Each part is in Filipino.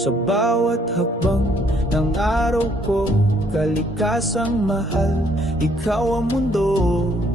sa bawat hakbang ng araw ko. Kalikasang mahal, ikaw ang mundo.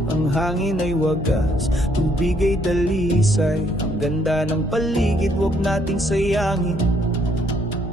Ang hangin ay wagas, tubig ay dalisay. Ang ganda ng paligid, huwag nating sayangin.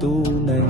Tunay,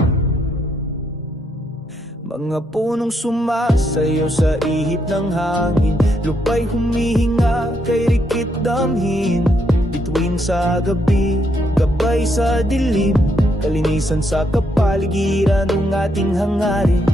mga punong sumasayaw sa ihip ng hangin. Lupa'y humihinga kay rikit damhin. Bituin sa gabi, gabay sa dilim. Kalinisan sa kapaligiran ng ating hangarin.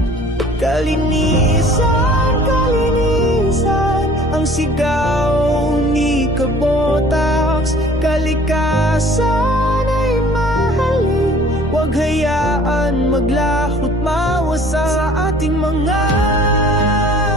Kalinisan, kalinisan, ang sigaw ni Kabotax. Kalikasan ay mahalin, huwag hayaan maglahot mawasak sa ating mga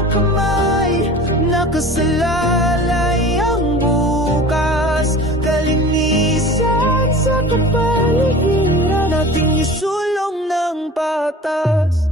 kamay. Nakasalalay ang bukas, kalinisan sa kapaligiran, ating isulong ng patas.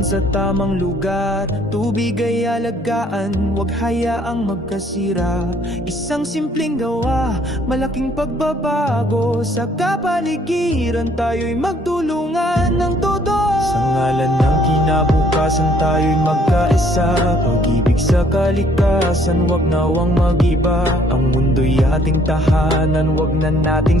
Sa tamang lugar, tubig ay alagaan, huwag hayaang magkasira. Isang simpleng gawa, malaking pagbabago. Sa kapaligiran tayo'y magtulungan ng todo. Sa ngalan ng kinabukasan tayo'y magkaisa. Pag-ibig sa kalikasan, huwag nawang mag-iba. Ang mundo'y ating tahanan, huwag na nating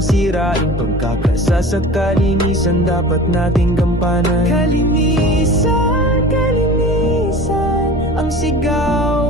sirain. Pagkakasa sa kalinisan, dapat nating gampanan. Kalinisan, kalinisan, ang sigaw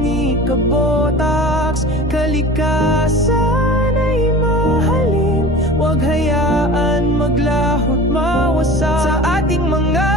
ni Kabotax. Kalikasan ay mahalin, huwag hayaan maglahot mawasak sa ating mga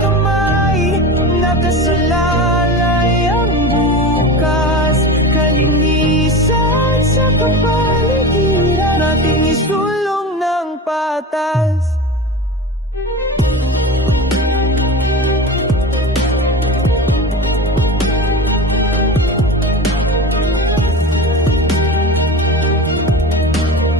kamay. Nakasalalay ang bukas, kalinisan sa kapaligiran, ating isulong ng patas.